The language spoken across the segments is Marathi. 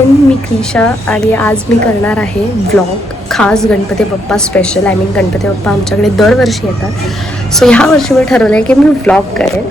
फ्रेंड, मी क्रिशा आणि आज मी करणार आहे व्लॉग खास गणपती बाप्पा स्पेशल. गणपती बाप्पा आमच्याकडे दरवर्षी येतात. सो ह्या वर्षी मी ठरवलं आहे की मी व्लॉग करेन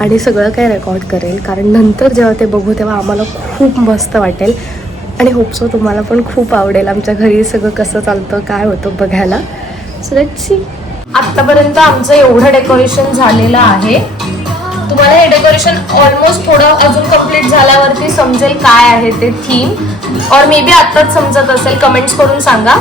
आणि सगळं काय रेकॉर्ड करेल, कारण नंतर जेव्हा ते बघू तेव्हा आम्हाला खूप मस्त वाटेल आणि होपसो तुम्हाला पण खूप आवडेल आमच्या घरी सगळं कसं चालतं काय होतं बघायला. So let's see. आत्तापर्यंत आमचं एवढं डेकोरेशन झालेलं आहे. तुम्हाला हे डेकोरेशन ऑलमोस्ट थोडं अजून कंप्लीट झाल्यावरती समजेल काय आहे ते थीम, और मे बी आत्ताच समजत असेल. कमेंट्स करून सांगा.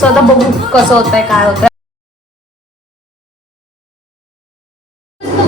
सो आता बघू कसं होतंय काय होतंय.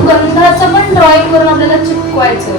गंधाचं पण ड्रॉइंग करून आपल्याला चिपकवायचं.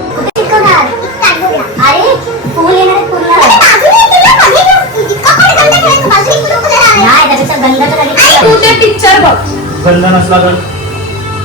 तू ते पिक्चर बघ. गंध नसला तर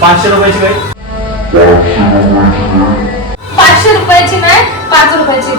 500 रुपयाची काय? 500 रुपयाची नाही, 5 रुपयाची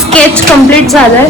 स्केच कम्प्लीट झालंय.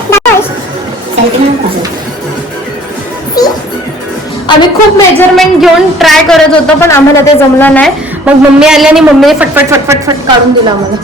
आम्ही खूप मेजरमेंट घेऊन ट्राय करत होतो पण आम्हाला ते जमलं नाही. मग मम्मी आली आणि मम्मीने फटफट फटफट फट काढून दिला आम्हाला.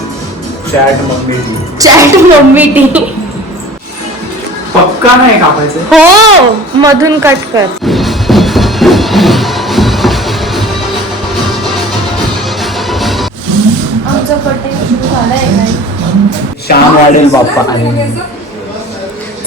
Chat mummy T. पक्का नाही कापायचं. हो, मधून कट कर. आमचं कटिंग सुरू झालंय. शाम वाढेल बाप्पा.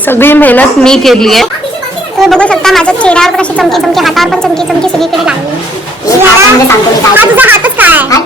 सगळी मेहनत मी केली आहे. तुम्ही बघू शकता माझ्या चेहऱ्यावर कशी चमकी चमकी, हातावर पण चमकी चमकी सगळीकडे लागली. हा तुझा हातच काय आहे.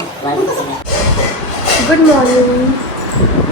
Good morning.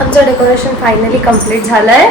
आमचं डेकोरेशन फायनली कम्प्लीट झालंय.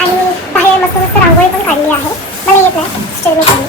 आणि बाहेर मस्त मस्त रांगोळी पण काढली आहे. मला येत नाही स्टेजवर काढली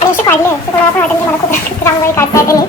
आणि अशी काढली आहे तर कोणाला पण वाटेल की मला खूप रांगोळी काढता येते नाही.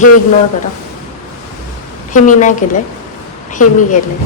हे इग्नोर करा. हे मी नाही केलंय, हे मी केलंय.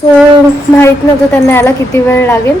सो माहीत नव्हतं त्यांना यायला किती वेळ लागेल.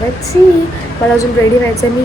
Let's see. मला अजून रेडी व्हायचं. मी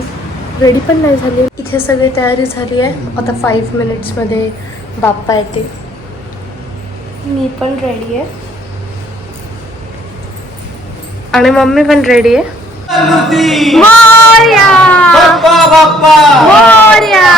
रेडी पण नाही झाली. इथे सगळी तयारी झाली आहे. आता 5 मिनिट्समध्ये बाप्पा येते. मी पण रेडी आहे आणि मम्मी पण रेडी आहे. मोरया बाप्पा बाप्पा मोरया.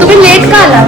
तुम्ही लेट का आला?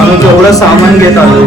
आम्ही तेवढं सामान घेत आलो.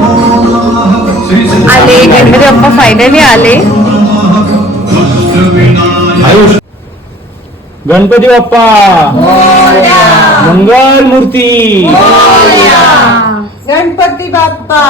आले गणपती बाप्पा फायनली आले. गणपती बाप्पा मंगल मूर्ती. गणपती बाप्पा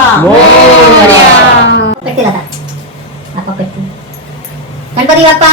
गणपती बाप्पा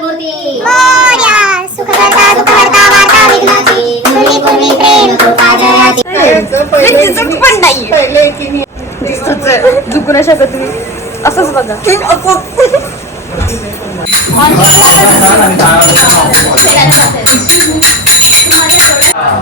मूर्ती मोरया. सुखकर्ता दुःखहर्ता वार्ता विघ्नाची, पूर्वी पूर्वी प्रेम कृपा जयाची. पण नाही दुखू नाही शकत तुम्ही. असंच बघा.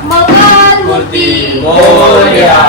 मंगल मूर्ती मोरया.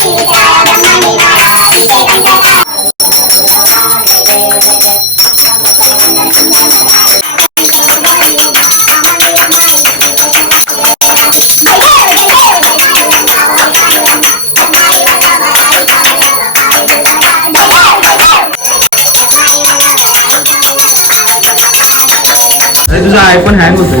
तुझा आयफोन हँग होतोय.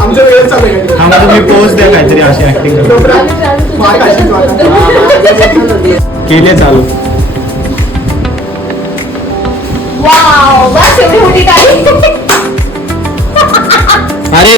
आमच्या वेळेत चालू तुम्ही पोस्ट द्या काहीतरी अशी ऍक्टिंग केले चालू. वाव, बस एवढी मोठी टाळी. अरे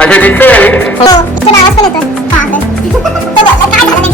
अच्छा दिसतंय. हो तुला आवाज पण येतोय. काय झालं नाही.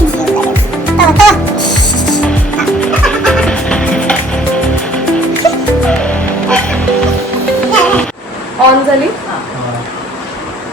ऑन झाली.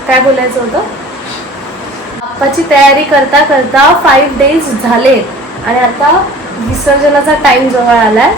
काय बोलायचं होतं? बाप्पाची तयारी करता करता 5 days झाले आणि आता विसर्जनाचा टाइम जवळ आलाय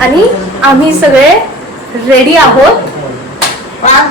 आणि आम्ही सगळे रेडी आहोत. 5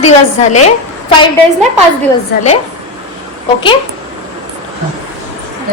दिवस झाले. 5 days नाही, 5 दिवस झाले. ओके.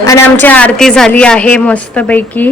आणि आमची आरती झाली आहे मस्तपैकी.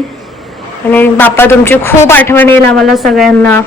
आणि बाप्पा तुमची खूप आठवण येईल आम्हाला सगळ्यांना.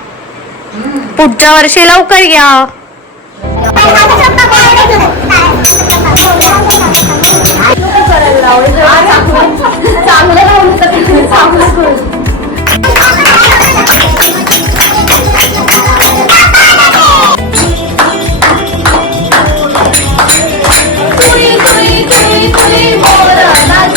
पुढच्या वर्षी लवकर या.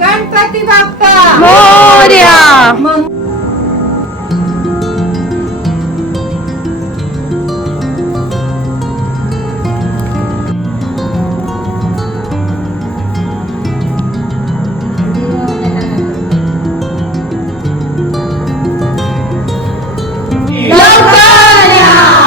गणपती बाप्पा मोरया.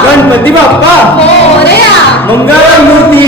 गणपती बाप्पा मंगल मूर्ती.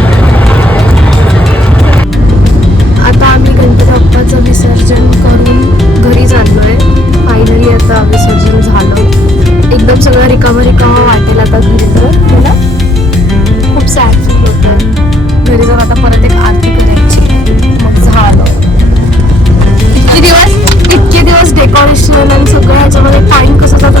डेकोरेशन आणि सगळं ह्याच्यामध्ये टाइम कसा जातो